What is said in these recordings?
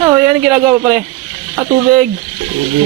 Oh, yan ang ginagawa mo pare. Tubig.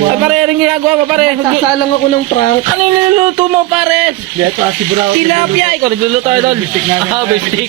Ay pare, yan ang ginagawa mo pare. Sasalang ako ng prank. Ano yung niluluto mo pare? Dito, si Brown. Tilapia. Ikaw nagluluto idol. Bistik.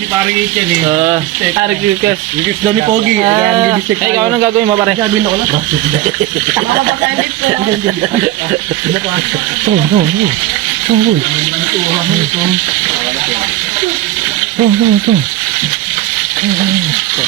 Parang yan eh. Arigas. Gusto daw ni Pogi. Ay, ikaw anong gagawin mo pare? Sabihin ako na.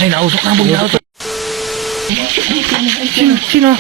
Ay, nausok na bugla ito. Sino?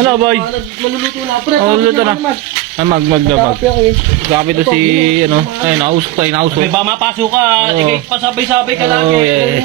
Ano boy? Maluluto na. Pre, Maluluto na. Ay, mag. Gabi to si, ano, ay, nausok tayo, nausok. May ba mapasok ka? Ikay pasabay-sabay ka lagi. Oh, yeah.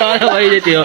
Ano mainit yun?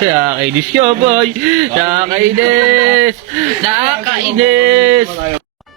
Nakakainis yun, boy. Nakakainis.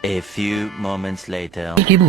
A few moments later. Ano yung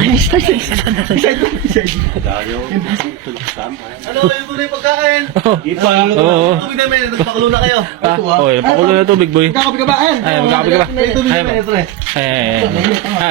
tunay pagkain? Oo. Tubig namin, nagpakulo na kayo. Pakulo na tubig, boy. Magkakapi ka ba? Ay, magkakapi ka ba? Tubig namin, pre.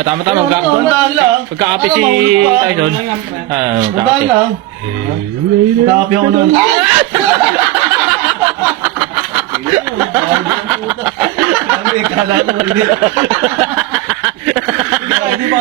Tama. Tandaan lang. Magkakapi si Tyson. Tandaan Magkakapi. lang. Magkakapi ako nun. Kami, kala ko hindi.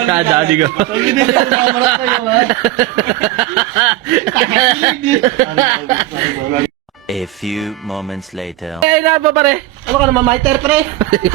Kadali ko. Hindi ko nakamarap kayo, ha? A few moments later. Ay, na pa pare. Ano ka naman, Maiter, pre?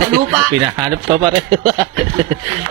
Lupa. Pinahanap to pare.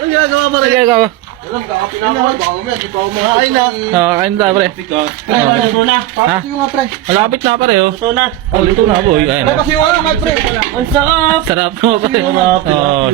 Anong ginagawa pa rin? Sige, ikaw. Alam, kakapi na ako. Baka mamaya, di pa ako Kain na. Kain tayo pare. Luto na. Papasyo nga, pre. Malapit na pare, oh. Luto na. Oh, luto na, boy. Ayan. Papasyo nga naman, pre. Ang sarap. Sarap mo pare. Oh,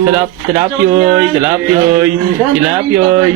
tilapioy.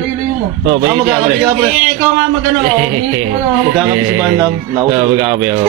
Oh, balik ka pare. Magkakapi ka, pre. Ikaw nga magano. Magkakapi si Bandang. Oh, magkakapi, oh.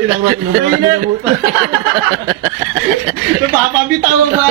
Tinangrap na ba? Napapabitaw ba?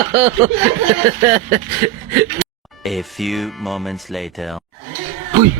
A few moments later. Uy,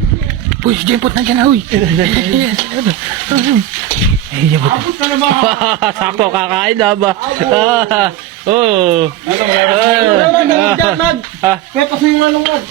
si Jempot nandiyan na, uy. Abot ka na ba? Sakto, kakain na ba? Oo. Kaya pasyo nga nung mag.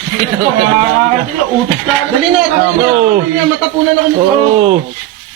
Utos ka. Dali na. Oo. Matapunan ako nito. Oo.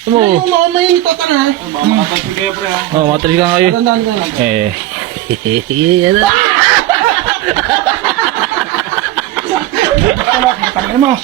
Ay, may totan ha. Oh, matris ka kayo. Tandaan ka lang. Tangin mo.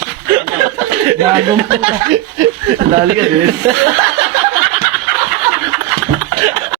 Dali ka din.